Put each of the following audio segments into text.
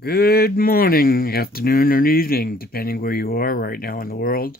Good morning, afternoon, or evening, depending where you are right now in the world.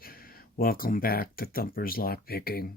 Welcome back to Thumper's Lockpicking.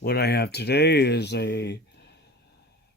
What I have today is a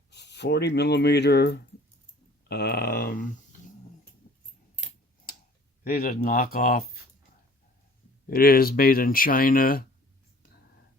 40 millimeter. It's a knockoff. It is made in China.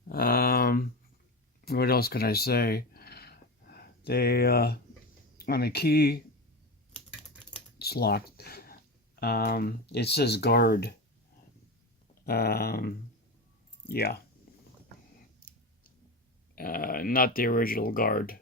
What else can I say? They on the key, it's locked. It says guard. Yeah. Not the original guard,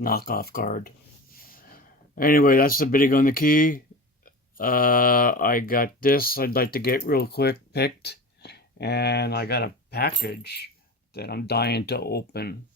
knockoff guard. Anyway, that's the bidding on the key. I got this I'd like to get real quick picked, and I got a package that I'm dying to open.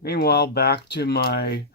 Meanwhile, back to my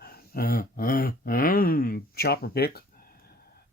chopper pick.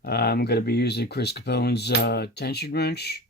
I'm going to be using Chris Capone's tension wrench,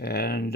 and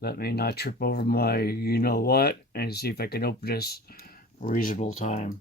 let me not trip over my you-know-what, and see if I can open this a reasonable time.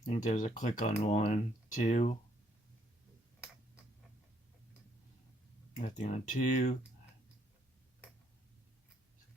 I think there's a click on 1, 2. Nothing on 2.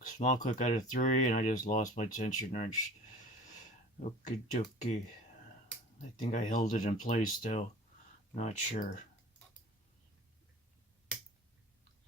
Small click out of 3, and I just lost my tension wrench. Okie dokie. I think I held it in place though. Not sure.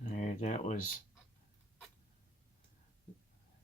Alright, that was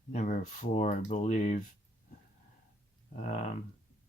number 4, I believe.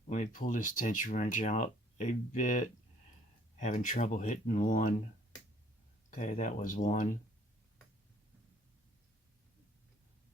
Let me pull this tension wrench out a bit. Having trouble hitting 1. Okay, that was 1.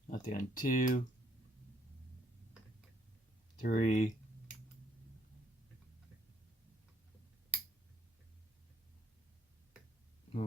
Nothing on 2. 3.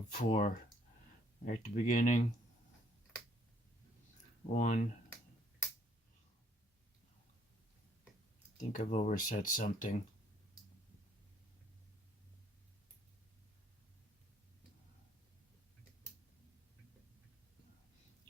4. Right at the beginning. 1. I think I've overset something.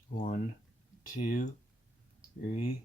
1, 2, 3.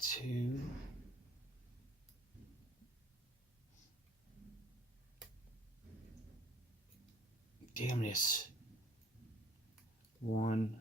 2. Damn this. 1.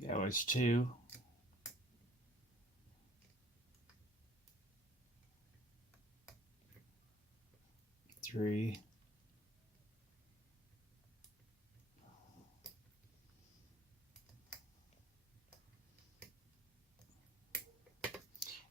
That was 2. 3.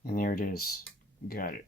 And there it is. Got it.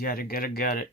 Got it.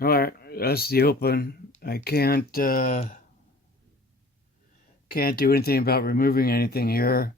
Alright, that's the open. I can't do anything about removing anything here,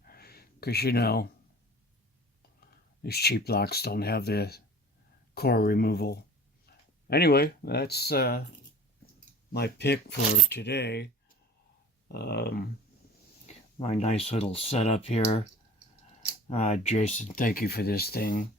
because these cheap locks don't have the core removal. Anyway, that's my pick for today. My nice little setup here. Jason, thank you for this thing.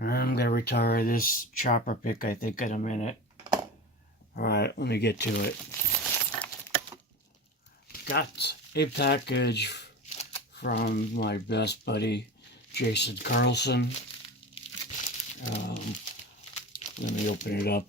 I'm going to retire this chopper pick, I think, in a minute. Alright, let me get to it. Got a package from my best buddy, Jason CARLSON. Let me open it up.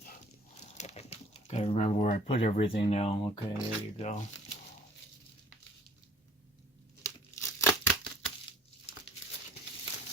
Gotta remember where I put everything now. Okay, there you go.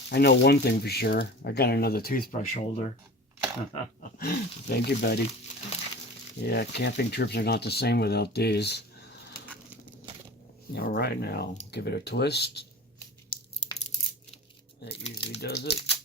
I know one thing for sure. I got another toothbrush holder. Thank you, buddy. Yeah, camping trips are not the same without these. All right, now give it a twist. That usually does it.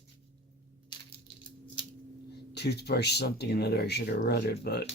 Toothbrush something or another. I should have read it, but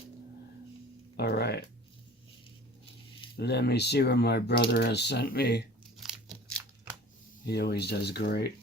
all right. Let me see what my brother has sent me. He always does great.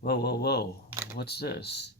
Whoa, whoa, whoa. What's this?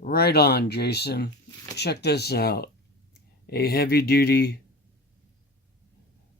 Right on, Jason. Check this out. A heavy-duty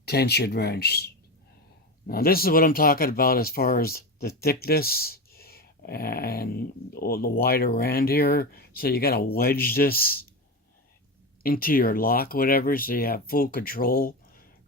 tension wrench. Now, this is what I'm talking about as far as the thickness and the wider end here. So you got to wedge this into your lock, whatever, so you have full control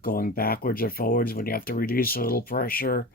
going backwards or forwards when you have to reduce a little pressure.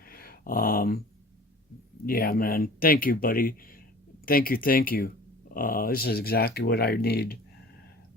Yeah, man. Thank you, buddy. Thank you, thank you. This is exactly what I need.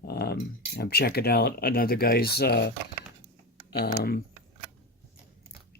I'm checking out another guy's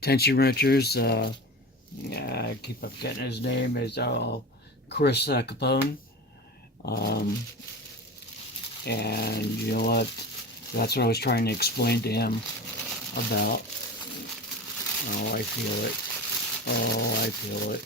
tension wrenchers. Yeah, I keep up getting his name. Is Chris Capone. And you know what? That's what I was trying to explain to him about. Oh, I feel it. Oh, I feel it.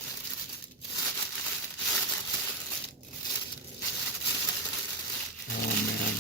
Oh, man.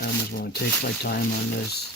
I almost want to take my time on this.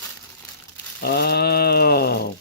Oh.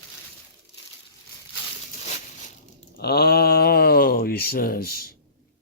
Oh, he says.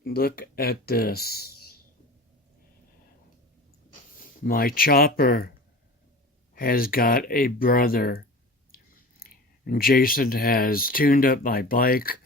Look at this. My chopper has got a brother. And Jason has tuned up my bike.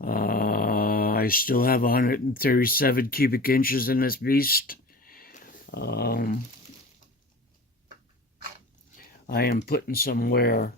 I still have 137 cubic inches in this beast. I am putting somewhere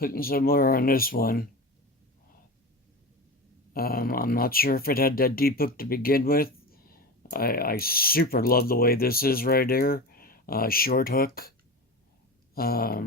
on this one. I'm not sure if it had that deep hook to begin with. I super love the way this is right here. Short hook. I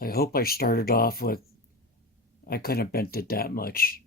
hope I started off with, I couldn't have bent it that much.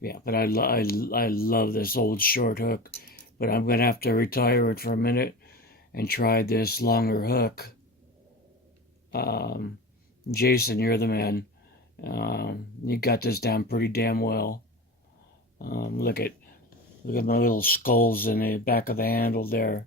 Yeah, but I love this old short hook. But I'm going to have to retire it for a minute and try this longer hook. Jason, you're the man. You got this down pretty damn well. Look at my little skulls in the back of the handle there.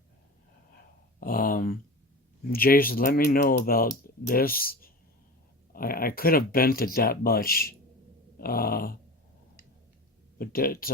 Jason, let me know about this. I could have bent it that much. But that's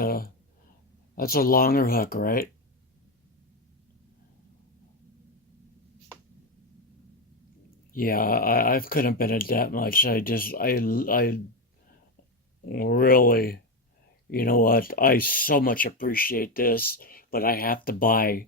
a longer hook, right? Yeah, I couldn't bend it that much. I really, you know what? I so much appreciate this, but I have to buy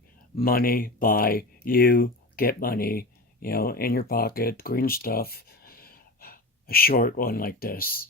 you, get money, in your pocket, green stuff, a short one like this.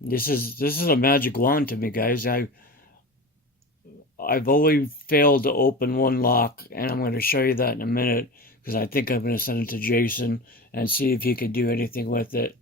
This is a magic wand to me, guys. I've only failed to open one lock, and I'm going to show you that in a minute because I think I'm going to send it to Jason and see if he can do anything with it.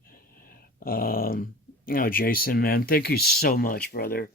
Jason, man, thank you so much, brother.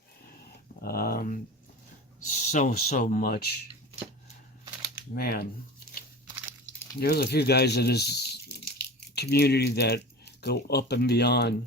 So much. Man, there's a few guys in this community that go up and beyond.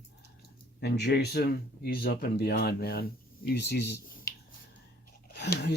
And Jason, he's up and beyond, man. He's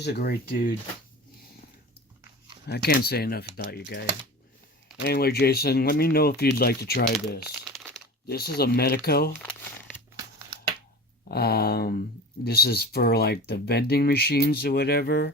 a great dude. I can't say enough about you guys. Anyway, Jason, let me know if you'd like to try this. This is a Medico. This is for like the vending machines or whatever.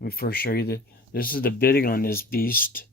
Let me first show you this is the bidding on this beast.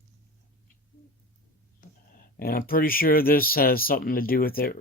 And I'm pretty sure this has something to do with it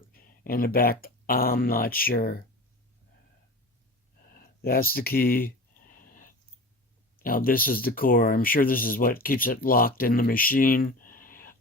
in the back. I'm not sure. That's the key. Now this is the core. I'm sure this is what keeps it locked in the machine.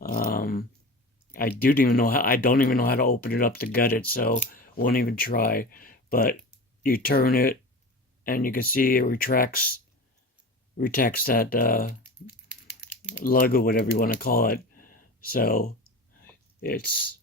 I don't even know how to open it up to gut it, so won't even try. But you turn it, and you can see it retracts that lug or whatever you want to call it. So it's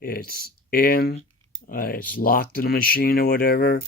in, it's locked in the machine or whatever,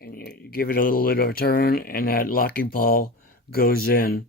and you give it a little bit of a turn, and that locking pawl goes in.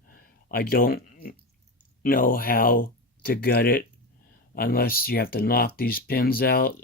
I don't know how to gut it unless you have to knock these pins out.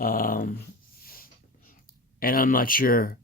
And I'm not sure.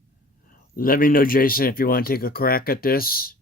Let me know, Jason, if you want to take a crack at this.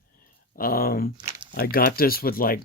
I got this with like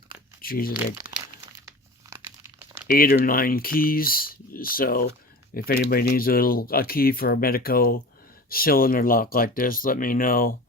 8 or 9 keys. So if anybody needs a key for a Medico cylinder lock like this, let me know.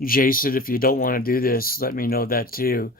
Jason, if you don't want to do this, let me know that too.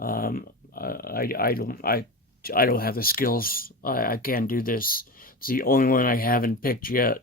I don't have the skills. I can't do this. It's the only one I haven't picked yet.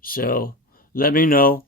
So let me know,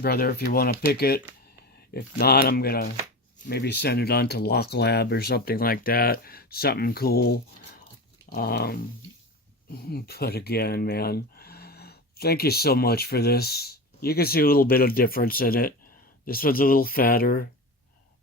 brother, if you want to pick it. If not, I'm gonna maybe send it on to Lock Lab or something like that. Something cool. But again, man, thank you so much for this. You can see a little bit of difference in it. This one's a little fatter.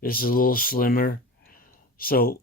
This is a little slimmer. So,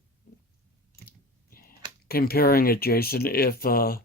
comparing it, Jason, if, let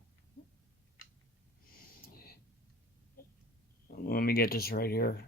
me get this right here.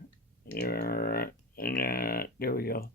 There we go.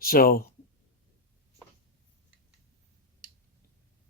So,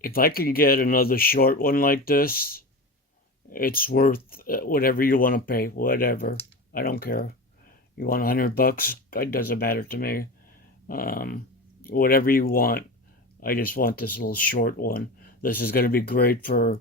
if I can get another short one like this, it's worth whatever you want to pay. Whatever. I don't care. You want $100? It doesn't matter to me. Whatever you want. I just want this little short one. This is going to be great for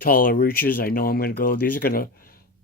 taller reaches. I know I'm going to go. These are going to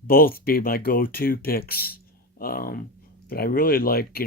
both be my go-to picks. But I really like,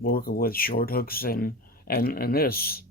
working with short hooks and this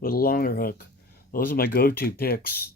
with a longer hook. Those are my go-to picks.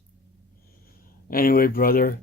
Anyway, brother,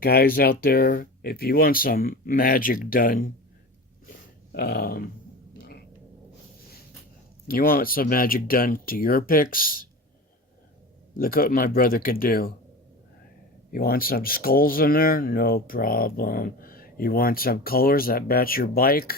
guys out there, if you want some magic done, you want some magic done to your picks, look what my brother could do. You want some skulls in there? No problem. You want some colors that match your bike?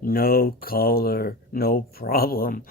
No color. No problem.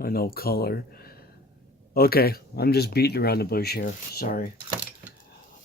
No color. Okay, I'm just beating around the bush here. Sorry.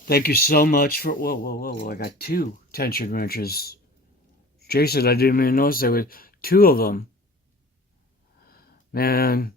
Thank you so much for... Whoa. I got 2 tension wrenches. Jason, I didn't even notice there were 2 of them. Man.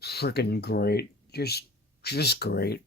Freaking great. Just great.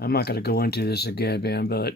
I'm not going to go into this again, man, but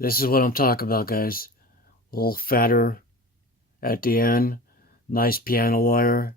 this is what I'm talking about, guys. A little fatter at the end. Nice piano wire.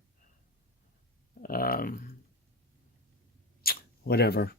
Whatever.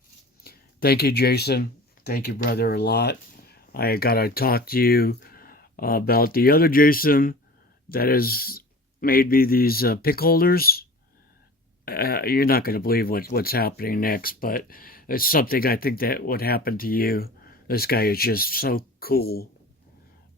Thank you, Jason. Thank you, brother, a lot. I got to talk to you about the other Jason that has made me these pick holders. You're not going to believe what's happening next, but it's something I think that would happen to you. This guy is just so cool,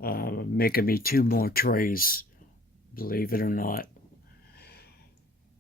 making me 2 more trays, believe it or not.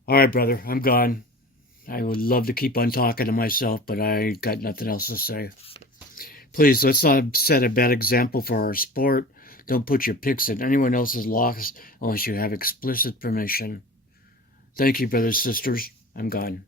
All right, brother, I'm gone. I would love to keep on talking to myself, but I got nothing else to say. Please, let's not set a bad example for our sport. Don't put your picks in anyone else's locks unless you have explicit permission. Thank you, brothers and sisters. I'm gone.